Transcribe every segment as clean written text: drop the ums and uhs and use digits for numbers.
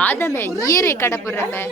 ಆದಮೆ ಏರೆ ಕಡಪುರಮೆ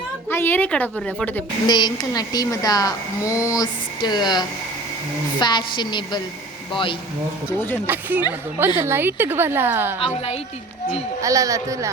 ಏರೆ ಕಡಪುರ photo ತೆಪ್ಪ ಎಂಕಲ್ನ ಟೀಮದ most fashionable ಬಾಯ್ ಒಂದು ಲೈಟ್ಗೆ ಬಲ light ಅಲ್ಲ ಅಲ್ಲ ತುಲ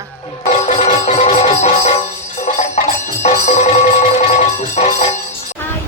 ಹಾಯ್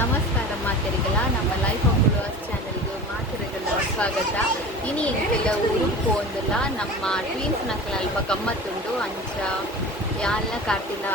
ನಮಸ್ಕಾರ ಮಾತೆರಿಗಲ ನಮ್ಮ ಲೈಫ್ ಆಫ್ ಟುಲುವಾಸ್ ಚಾನಲ್ಗೆ ಮಾತೆರಿಗಲ ಸ್ವಾಗತ ಇನಿ ಎಂಕೆಲ್ಲ ಊರಿಗೆ ಹೋಗಂದಿಲ್ಲ ನಮ್ಮ ಟ್ವೀನ್ಸ್ ನಕ್ಕಲ ಅಲ್ಪ ಗಮ್ಮತ್ತುಂಡು ಅಂಚ ಯಾಲ್ಲ ಕಾರ್ತಿಲ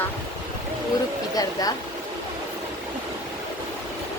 ಊರಿಗೆ ಪಿದರ್ದ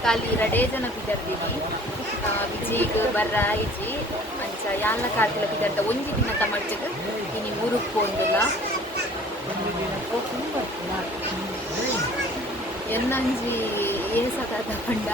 ಖಾಲಿ 2 ಜನ ಪಿದರ್ದಿನಿ ವಿಜಿಗೆ ಬರ್ರ ಇಜಿ ಅಂಚ ಯಾಲ್ಲ ಕಾರ್ತಿಲ ಪಿದರ್ದ ಒಂಜಿ ದಿನ ತಮಟ್ಟಿಗೆ ಇನಿ ಊರಿಗೆ ಹೋಗಂದಿಲ್ಲ ಎನ್ನಂಜಿ ಏಸಕಾದ ಪಂಡ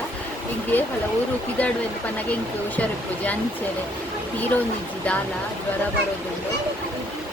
ಹಿಂಗೆ ಫಲ ಊರು ಪಿದಾಡುವೆಂದು ಪನ್ನಗೆ ಹಿಂಗೆ ಹುಷಾರಿಪ್ಪುಜಿ ಅಂಚೆಲೆ ತೀರೋಂದಿಜ್ಜಿ ದಾಲ ಜ್ವರ ಬರೋದುಂಡು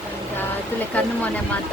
ಅಂತ ತುಲೆ ಕಣ್ಣು ಮೊನೆ ಮಾತ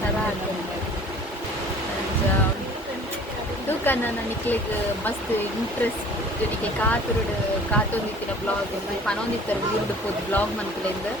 ಥರ ಆಗ್ತದೆ ಅಂಚ ತೂಕನ ನಿಕ್ಲಿಗೆ ಮಸ್ತ್ ಇಂಟ್ರೆಸ್ಟ್ ನಿಕ್ಕೆ ಕಾತೊಂದಿತ್ತಿನ ಬ್ಲಾಗ್ ಪನೊಂದಿತ್ತರ ಊರುಡು ಹೋದ್ ಬ್ಲಾಗ್ ಮನ್ಪುಲೆಂದು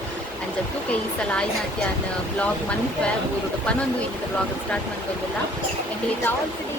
ಅಂಚ ತೂಕ ಈ ಸಲ ಆಯ್ನಾತ್ಯಾನ ಬ್ಲಾಗ್ ಮನ್ಪೆ ಊರುಡು ಪನೊಂದು ಇನ್ನಿತ ಬ್ಲಾಗ್ ಸ್ಟಾರ್ಟ್ ಮನ್ಪೊಂದಿಲ್ಲ ಎಂಕಲ್ ಇದು ಆಲ್ರೆಡಿ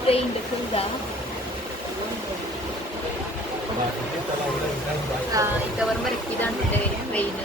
ಟ್ರೈನ್ಡ್ ಫುಲ್ದ ಈಗ ವರ್ಮರಿಗೆ ಇದಂತಿದೆ ಟ್ರೈನ್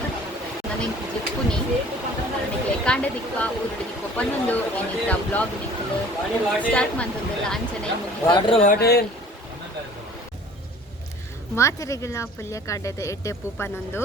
ನನಗೆ ಜಿಪ್ಪುನಿ ನನಗೆ ಕಾಂಡ ದಿಕ್ಕ ಊರುಡು ದಿಕ್ಕ ಪನ್ನೊಂದು ಇನ್ನಿತ ಬ್ಲಾಗ್ ನಿಕ್ಕಲು ಸ್ಟಾರ್ಟ್ ಮನ್ಪೊಂದಿಲ್ಲ ಅಂಚನೆ ಮಾತೆರೆಗಳ ಪಲ್ಯ ಕಾಂಡದ ಎಟ್ಟೆ ಪೂಪನೊಂದು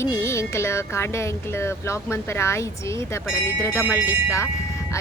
ಇನಿ ಎಂಕಲ ಕಾಂಡೆ ಎಂಕಲ್ ಬ್ಲಾಗ್ ಮನ್ಪರ ಆಯ್ಜಿ ದಪಡ ನಿದ್ರೆದ ಮಳ್ಳಿತ್ತ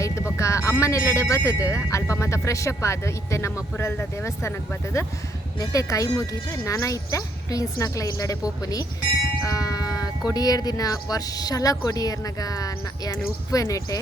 ಇದ್ದು ಬೊಕ್ಕ ಅಮ್ಮನೆಲ್ಲಡೆ ಬರ್ತದ ಅಲ್ಪ ಮತ್ತು ಫ್ರೆಶ್ ಅಪ್ ಆದ ಇತ್ತೆ ನಮ್ಮ ಪುರಲ್ದ ದೇವಸ್ಥಾನಕ್ಕೆ ಬರ್ತದ ನೆಟ್ಟೆ ಕೈ ಮುಗಿದು ನಾನ ಇತ್ತೆ ಟ್ವೀನ್ಸ್ ನಕ್ಲ ಇಲ್ಲಡೆ ಪೋಪುನಿ ಕೊಡಿಯೇರ್ ದಿನ ವರ್ಷಲ ಕೊಡಿಯೇರ್ನಾಗ ಯಾನು ಉಪ್ಪೆ ನೆಟ್ಟೆ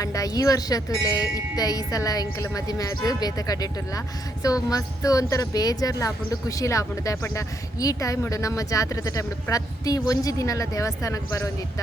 ಅಂಡ ಈ ವರ್ಷ ತುಲೆ ಇತ್ತೆ ಈ ಸಲ ಎಂಕಲ್ ಮದಿಮೆ ಅದು ಬೇತೆ ಕಡೆಟುಲ್ಲ ಸೊ ಮಸ್ತ್ ಒಂಥರ ಬೇಜಾರ್ಲ ಹಾಕೊಂಡು ಖುಷಿಲ ಹಾಕೊಂಡು ದಯಪಂಡ ಈ ಟೈಮ್ ನಮ್ಮ ಜಾತ್ರೆದ ಟೈಮ್ ಪ್ರತಿ ಒಂಜಿ ದಿನಲ್ಲ ದೇವಸ್ಥಾನಕ್ಕೆ ಬರೋಂದಿತ್ತ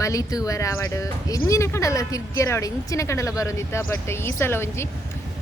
ಬಲಿತೂವರ ಅವಡು ಎಂಜಿನ ಕಂಡಲ್ಲ ತಿರ್ಗ್ಗೆರ ಅವಡು ಎಂಚಿನ ಕಂಡಲ್ಲ ಬರೋಂದಿತ್ತ ಬಟ್ ಈ ಸಲ ಒಂಜಿ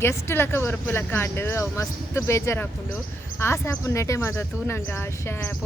ಗೆಸ್ಟ್ ಲಕ್ಕ ಬರ್ಪು ಲಕ್ಕ ಅಂಡು ಅವು ಮಸ್ತ್ ಬೇಜಾರು ಹಾಕೊಂಡು ಆಸೆ ಹಾಕೊಂಡು ನೆಟೆ ಮಾತ್ರ ತೂನಂಗ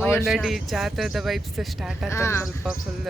ಆಲ್ರೆಡಿ ಜಾತ್ರೆದ ವೈಬ್ಸ್ ಸ್ಟಾರ್ಟ್ ಆಯ್ತು ಸ್ವಲ್ಪ ಫುಲ್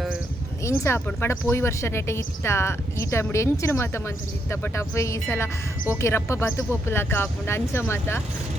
ಇಂಚ ಹಾಕೊಂಡು ಪಂಡ ಪೋಯಿ ವರ್ಷ ನೆಟೆ ಇತ್ತ ಈ ಟೈಮ್ ಎಂಚಿನ ಮಾತ ಮಂತಂದಿತ್ತ ಬಟ್ ಅವೇ ಈ ಸಲ ಓಕೆ ರಪ್ಪ ಬತ್ತು ಪೋಪುಲಕ್ಕ ಹಾಕೊಂಡು ಅಂಚ ಮಾತ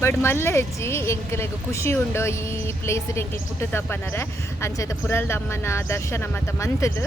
ಬಟ್ ಮಲ್ಲೆ ಹೆಚ್ಚಿ ಎಂಕಲೆಗ ಖುಷಿ ಉಂಡು ಈ ಪ್ಲೇಸ್ ಎಂಕಲ್ ಪುಟ್ಟದಪ್ಪನರೆ ಅಂಚೈತೆ ಪುರಲ್ದ ಅಮ್ಮನ ದರ್ಶನ ಮಾತ ಮಂತದ್ದು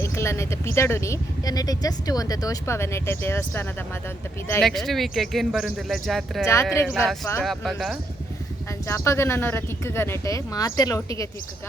ಎಂಕಲನೈತೆ ಪಿದಡುನಿ ನೆಟೆ ಜಸ್ಟ್ ಒಂದು ತೋಷ್ಪಾವೆ ನೆಟೆ ದೇವಸ್ಥಾನದ ಮಾತ ಅಂತ ಪಿದ ನೆಕ್ಸ್ಟ್ ವೀಕ್ ಅಗೇನ್ ಬರುದಿಲ್ಲ ಜಾತ್ರೆಗೆ ಬರ್ಪ ಅಂಚ ಅಪ್ಪಗ ನನ್ನವರ ತಿಕ್ಕಗ ನೆಟೆ ಮಾತೆಲ್ಲ ಒಟ್ಟಿಗೆ ತಿಕ್ಕಗ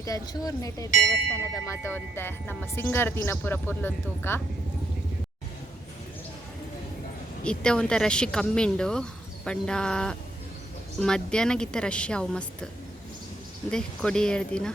ಇದು ಅಂಚೂರು ನೆಟೆ ದೇವಸ್ಥಾನದ ಮಾತ ಅಂತೆ ನಮ್ಮ ಸಿಂಗಾರ ದಿನ ಪುರ ಪೊರ್ಲೊಂದು ತೂಕ ಇತ್ತೆ ಒಂಥ ರಶ್ ಕಮ್ಮಿಂಡು ಪಂಡ ಮಧ್ಯಾಹ್ನಗಿತ್ತ ರಶ್ ಅವು ಮಸ್ತ್ ಅದೇ ಕೊಡಿಯೇರ್ ದಿನ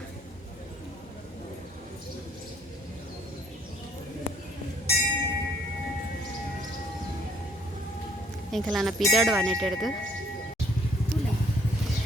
ಎಂಕಲ್ಲ ನಾ ಪಿದಾಡುವ ನೆಟ್ಟಿಡ್ದು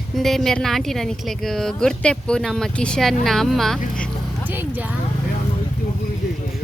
ಇಂದೇ ಮೇರೆ ಆಂಟಿನ ನಿಕ್ಲೆಗ್ ಗುರ್ತೆಪ್ಪು ನಮ್ಮ ಕಿಶನ್ ಅಮ್ಮ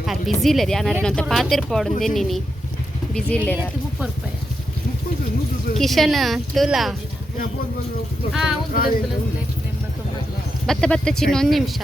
ಅದು ಬಿಸಿ ಇಲ್ಲ ರೀ ಅನಾರೇನು ಅಂತ ಪಾತೆರ್ ಪೋಡಂದೆ ನೀನಿ ಬಿಸಿ ಇಲ್ಲ ಕಿಶನ್ ತುಲಾ ಬತ್ತ ಚಿನ್ನ 1 ನಿಮಿಷ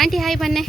ಆಂಟಿ ಹಾಯ್ ಬನ್ನೆ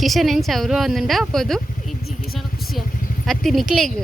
ಕಿಶನ್ ಎಂಚ ಅವರು ಒಂದುಂಡ ಅಪ್ಪದು ಅತ್ತಿ ನಿಕ್ಲೆಗ್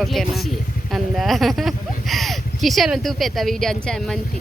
ಓಕೆನಾ ಅಂದ ಕಿಶನ್ ತೂಪೇತ ವಿಡಿಯೋ ಅಂಚ ಮಂತಿ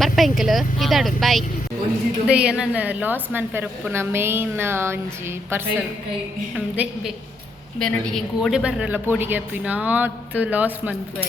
ಬರ್ಪ ಎಂಕಲ್ ಇದಾಡು ಬಾಯ್ ದೇ ನನ್ನ ಲಾಸ್ ಮನ್ಪೆರಪ್ಪುನ ಮೇನ್ ಒಂಜಿ ಪರ್ಸನ್ ದೇ ಬೇನೊಟ್ಟಿಗೆ ಗೋಡೆ ಬರ್ರಲ್ಲ ಪೋಡಿಗೆ ಅಪ್ಪಿನಾತ್ ಲಾಸ್ ಮನ್ಪೆ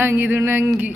ಹಂಗಿದು ನಂಗಿ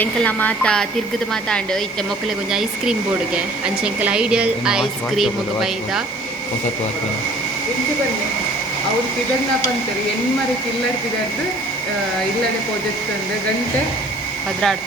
ಎಂಕಲ ಮಾತ ತಿರ್ಗದ ಮಾತಾಂಡು ಇತ್ತೆ ಮಕ್ಕಳಿಗೆ ಒಂಜಿ ಐಸ್ ಕ್ರೀಮ್ ಬೋರ್ಡ್ಗೆ ಅಂಚೆ ಎಂಕಲ್ ಐಡಿಯಲ್ ಐಸ್ ಕ್ರೀಮ್ ಬೈದ ಅವ್ರು ಪಿದರ್ನ ಪಂತರು ಹೆಣ್ಮರಕ್ಕೆ ಇಲ್ಲಡ್ ಪಿದರ್ದು ಇಲ್ಲಡೆ ಪೋದೆತ್ತಂದ್ರೆ ಗಂಟೆ ಪದ್ರಾಡ್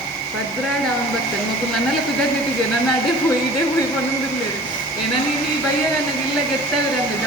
ಅವನು ಬರ್ತಾನೆ ಮಕ್ಕಳು ನನ್ನೆಲ್ಲ ಪಿದರ್ನಿಟ್ಟಿದ್ದೆ ನನ್ನ ಅದೇ ಹೋಗಿ ಪಣ್ಣುದಿಲ್ಲೇರು ಏನ ನೀನು ಬಯ್ಯ ನನಗೆ ಇಲ್ಲ ಗೆತ್ತವ್ರೆ ಅಂದ್ರೆ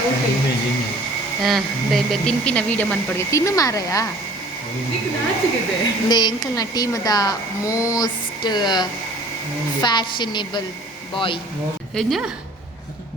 ಡೌಟ್ ತಿನ್ಪಿನ ವಿಡಿಯೋ ಮನ್ಪಡ್ಗೆ ತಿನ್ನು ಮಾರಯ್ಯ ಈಗ ನಾಚಿಗಿದೆ ಎಂಕಲ್ನ ಟೀಮದ ಮೋಸ್ಟ್ ಫ್ಯಾಷನೇಬಲ್ ಬಾಯ್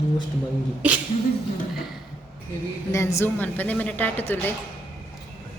ಮೋಸ್ಟ್ ಮಂಗಿ ನಾನು ಝೂಮ್ ಅನ್ಪಂದೆ ಮೇಲೆ ಟ್ಯಾಟು ತುಲೆ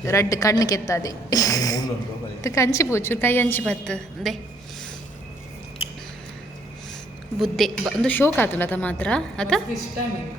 ರಡ್ ಕಣ್ಣು ಕೆತ್ತದೆ ಕಂಚಿ ಪೋಚು ಕೈ ಹಂಚಿ ಬತ್ತು ಅಂದೆ ಬುದ್ಧೆ ಒಂದು ಶೋಕ್ ಆತನ ಅತ ಮಾತ್ರ ಅತ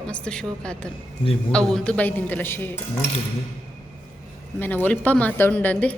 ಮಸ್ತ್ ಶೋಕ್ ಆತನ ಅವು ಅಂತೂ ಬೈದಿಂತಲ್ಲ ಶೇಡ್ ಮೇನ ಒಲ್ಪ ಮಾತಾಂಡಂದೆ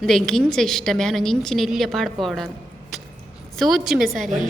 ಅಂದೆ ಎಂಕಿಂಚ ಇಷ್ಟ ಮೇನ ನಿಂಚಿನ ಎಲ್ಲಿಯ ಪಾಡ್ಪೋಡ ಸೋಚಿಮೆ ಸಾರಿ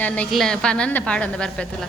ಯಾನಕ್ಲ ಪನಂದ ಪಾಡೊಂದ ಬರ್ಪೆತುಲ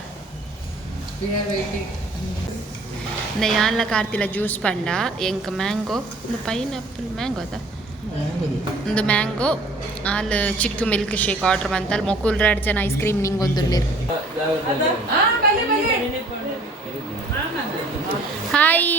ಯಾನ್ಲ ಕಾರ್ತಿಲ ಜ್ಯೂಸ್ ಪಂಡ ಎಂಕ್ ಮ್ಯಾಂಗೋ ಒಂದು ಪೈನಾಪಲ್ ಮ್ಯಾಂಗೋ ಅದ ಒಂದು ಮ್ಯಾಂಗೋ ಅಲ್ಲಿ ಚಿಕ್ಕು ಮಿಲ್ಕ್ ಶೇಕ್ ಆರ್ಡ್ರ್ ಬಂತಲ್ಲಿ ಮೊಕುಲ್ 2 ಜನ ಐಸ್ ಕ್ರೀಮ್ ನಿಂಗೊಂದುಲ್ಲೇರು ಹಾಯ್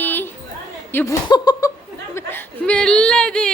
ಇವು ಮೆಲ್ಲದೆ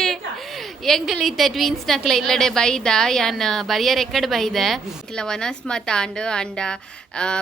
ಎಂಕಲಿತ್ತ ಟ್ವಿನ್ಸ್ ನಕ್ಲ ಇಲ್ಲಡೆ ಬೈದ ಯಾನ್ ಬರಿಯರ್ ಎಕ್ಕಡೆ ಬೈದ ಇಲ್ಲ ವನಸ್ ಮಾತ ಅಂಡ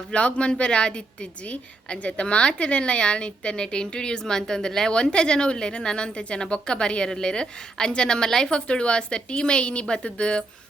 ವ್ಲಾಗ್ ಮನ್ಪರ ಆದಿತ್ತಿಜ್ಜಿ ಅಂಚತ್ತ ಮಾತಲೆಲ್ಲ ಯಾನ್ ಇತ್ತ ನೆಟ್ ಇಂಟ್ರೊಡ್ಯೂಸ್ ಮಂತೊಂದಿಲ್ಲ ಒಂತ ಜನ ಉಲ್ಲೇರು ನನ್ನೊಂತ ಜನ ಬೊಕ್ಕ ಬರಿಯರ್ ಉಲ್ಲೇರು ಅಂಚ ನಮ್ಮ ಲೈಫ್ ಆಫ್ ತುಳುವಾಸ್ ಟೀಮೇ ಇನಿ ಬತ್ತದ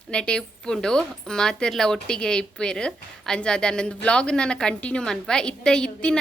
ನೆಟೆ ಇಪ್ಪುಂಡು ಮಾತೆರ್ಲ ಒಟ್ಟಿಗೆ ಇಪ್ಪೇರು ಅಂಚ ಅದನ್ನೊಂದು ವ್ಲಾಗ್ ನನ್ನ ಕಂಟಿನ್ಯೂ ಮನ್ಪ ಇತ್ತಿನ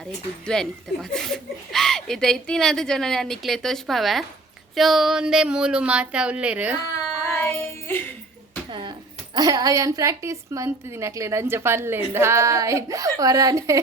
ಅರೆ ಬುದ್ವೆ ಇತ್ತ ಇತ್ತಿನದು ಜನ ನಾನು ನಿಕ್ಲೆ ತೋಚ್ಪಾವೆ ಸೊ ಒಂದೇ ಮೂಲು ಮಾತಾ ಉಲ್ಲೇರು ಅಯ್ಯನ್ ಪ್ರಾಕ್ಟೀಸ್ ಮಂತಿದ್ದೀನಿ ಅಕ್ಲೆ ನಂಜ ಪಲ್ಲೆಂದು ಹಾಯ್ ಹೊರನೆ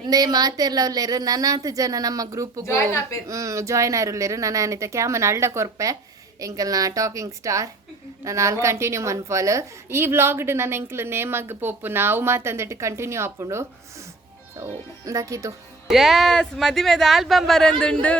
ಒಂದೇ ಮಾತೆಲ್ಲ ಉಲ್ಲೇರು ನನ್ನಾತು ಜನ ನಮ್ಮ ಗ್ರೂಪ್ಗೂ ಜಾಯ್ನ್ ಆಯ್ರುಲ್ಲೇರು ನಾನು ಅನಿತ ಕ್ಯಾಮನ್ ಅಳ್ಳ ಕೊರ್ಪೆ ಎಂಕಲ್ ನಾ ಟಾಕಿಂಗ್ ಸ್ಟಾರ್ ನಾನು ಅಲ್ಲಿ ಕಂಟಿನ್ಯೂ ಮನ್ಫಾಲ್ ಈ ವ್ಲಾಗ್ಡ್ ನನ್ನ ಎಂಕಲ್ ನೇಮಗ್ ಪೋಪು ನಾವು ಮಾತಂದಿಟ್ಟು ಕಂಟಿನ್ಯೂ ಆಪುಂಡು ಸೊ ಅಂದಾಕಿತು ಎಸ್ ಮದಿಮೆದ ಆಲ್ಬಮ್ ಬರಂದುಂಡು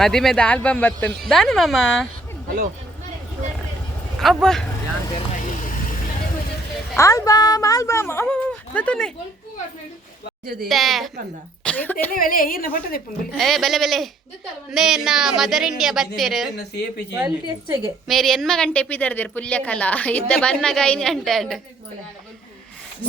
ಮದಿಮೆದ ಆಲ್ಬಮ್ ಬರ್ತನ್ ದಾನಿ ಮಾಮ ಹಲೋ ಅಬ್ಬ ಆಲ್ಬಮ್ ಆಲ್ಬಮ್ ಬತ್ತನೆ ಬೆಲೆ ಬೆಲೆ ನೇನ ಮದರ್ ಇಂಡಿಯಾ ಬತ್ತೇರು ಮೇರಿ ಎನ್ಮ ಗಂಟೆ ಎಪ್ಪಿದರ್ದಿರು ಪುಲ್ಯ ಕಲಾ ಇದ್ದ ಬನ್ನಗ 5 ಗಂಟೆ ಅಂಡ್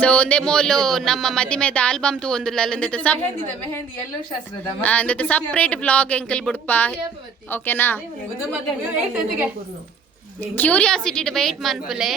ಸೊ ಒಂದೇ ಮೋಲು ನಮ್ಮ ಮದಿಮೆದ ಆಲ್ಬಮ್ ತೂ ಒಂದು ಅಂದത്തെ ಸಪ್ರೇಟ್ ವ್ಲಾಗ್ ಎಂಕಲ್ ಬಿಡ್ಪ ಓಕೆನಾ ಕ್ಯೂರಿಯಾಸಿಟಿ ವೆಯ್ಟ್ ಮನ್ಪುಲೆ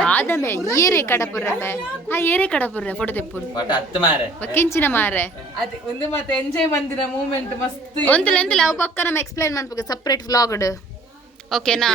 ದಾದಮೆ ಏರೆ ಕಡಪುರಮೆ ಆ ಏರೆ ಕಡಪುರ ಫೋಟೋ ತೆಪ್ಪುರು ಕಿಂಚಿನ ಮಾರೆ ಒಂದು ಮತ್ತೆ ಎಂಜಾಯ್ ಮಂದಿರ ಮೂಮೆಂಟ್ ಮಸ್ತ್ ಒಂತಲ ಅವು ಪಕ್ಕ ನಮ್ ಎಕ್ಸ್ಪ್ಲೈನ್ ಮಾಡ್ಬೇಕು ಸಪ್ರೇಟ್ ವ್ಲಾಗ್ಡ್ ಓಕೆನಾ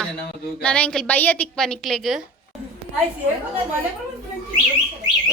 ನಾನು ಎಂಕಲ್ ಬಯ್ಯ ತಿಕ್ಪ ನಿಕ್ಲೆಗ್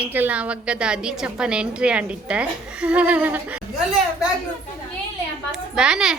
ಎಂಕಲ್ ನಾ ಒಗ್ಗದ ಅದಿ ಚಪ್ಪನ ಎಂಟ್ರಿ ಆಂಡಿತ್ತೆ ಬಾನೆ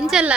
ಎಂಚಲ್ಲ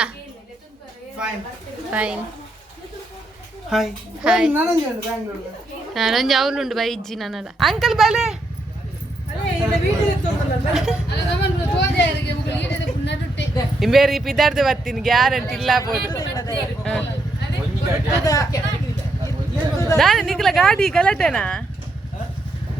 ಫೈನ್ ಹಾಯ್ ನಾನೊಂದು ಅವಳುಂಡು ಬೈಜ್ಜಿ ನನ್ನಲ್ಲ ಅಂಕಲ್ ಬಾಲೆ ಇಂಬೇರಿ ಪಿದಾರ್ದ ಬರ್ತೀನಿ ಗ್ಯಾರಂಟಿ ಇಲ್ಲ ಬೋದು ನಾನು ನಿಕ್ಲ ಗಾಡಿ ಗಲಾಟೆನಾ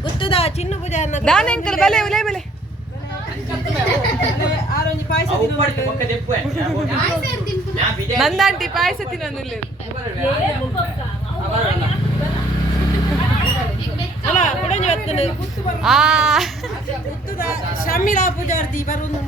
ಗೊತ್ತದ ಚಿನ್ನ ಪೂಜೆ ನಾನು ಅಂಕಲ್ ಬಲೆ ಉಲೆ ಬೆಲೆ ನಂದಾಂಟಿ ಪಾಯಸ ತಿನ್ನೊಂದಿಲ್ಲ ಶಮಿಲಾ ಪೂಜಾರ್ತಿ ಬರೋದು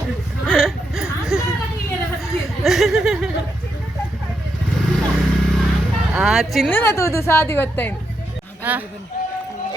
ಚಿನ್ನದ ತೂದು ಸಾದಿ ಗೊತ್ತಾಯ್ತು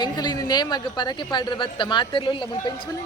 ಎಂಕಲ್ ಇನ್ನು ನೇಮಗ್ ಪರಕೆ ಪಾಡ್ರೆ ಬತ್ತ ಮಾತೆಲ್ಲ ಪೆಂಚುಲ್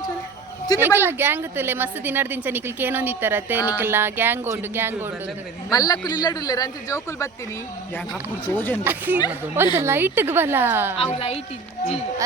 ಗ್ಯಾಂಗ್ ತಲೆ ಮಸ್ತ್ ದಿನದ ದಿಂಚ ನಿಖಲ್ ಕೇನೊಂದಿತ್ತಾರತ್ತೆ ನಿಖಲ್ ಗ್ಯಾಂಗ್ ಉಂಡು ಮಲ್ಲಕ್ಕುಲ್ ಇಲ್ಲಡುಲ್ಲೆ ರಂಚೆ ಜೋಕುಲ್ ಬತ್ತೀನಿ ಒಂದು ಲೈಟ್ ಬಲ ಲೈಟ್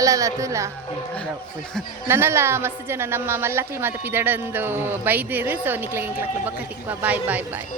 ಅಲ್ಲ ತುಲ ನನ್ನಲ್ಲ ಮಸ್ತ್ ಜನ ನಮ್ಮ ಮಲ್ಲಕ್ಲಿ ಮಾತ ಪಿದಡಂದು ಬೈದೇರು ಸೊ ನಿಕ್ಲೆ ಎಂಕ್ಲಕ್ಲು ಬೊಕ್ಕ ತಿಕ್ವ ಬಾಯ್ ಬಾಯ್ ಬಾಯ್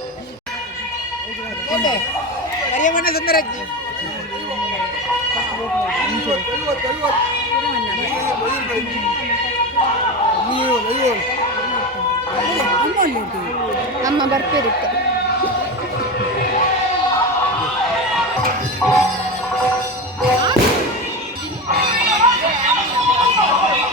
ಅಮ್ಮ ಬರ್ಪೇರಿತ್ತು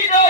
ಇದು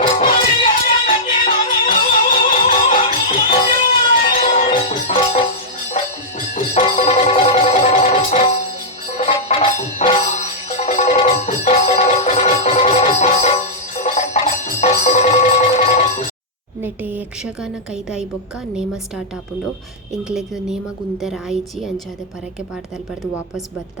ನೆಟೆ ಯಕ್ಷಗಾನ ಕೈದಾಯಿ ಬೊಕ್ಕ ನೇಮ ಸ್ಟಾರ್ಟ್ ಆಪುಂಡು ಎಂಕ್ಲೆಗ್ ನೇಮ ಗುಂತರ ಆಯ್ಜಿ ಅಂಚಾದ ಪರಕೆ ಪಾಡ್ದಲ್ ಬರ್ದು ವಾಪಸ್ ಬತ್ತ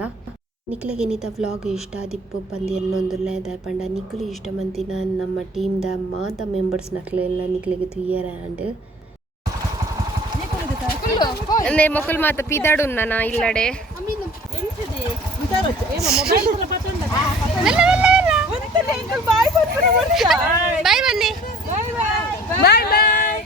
ನಿಕ್ಲೆಗ್ ಏನಿತ ವ್ಲಾಗ್ ಇಷ್ಟ ದಿಪ್ಪು ಪಂದಿ ಎನ್ನೊಂದುಲ್ಲ ಪಂಡ ನಿಕ್ಲು ಇಷ್ಟ ಮಂತಿನ ನಮ್ಮ ಟೀಮ್ದ ಮಾತ ಮೆಂಬರ್ಸ್ ನಕ್ಲೆಲ್ಲ ನಿಕ್ಲೆಗ್ ತುಯ್ಯರ ಆಂಡ್ ಅಂದೆ ಮೊಕುಲ್ ಮಾತ ಪಿದಾಡು ನನ್ನ ಇಲ್ಲಡೆ ಬಾಯ್ ಬನ್ನಿ ಬಾಯ್ ಬಾಯ್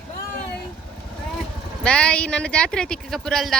ಬಾಯ್ ನನ್ನ ಜಾತ್ರೆ ತಿಕ್ಕ ಕಪುರಲ್ದ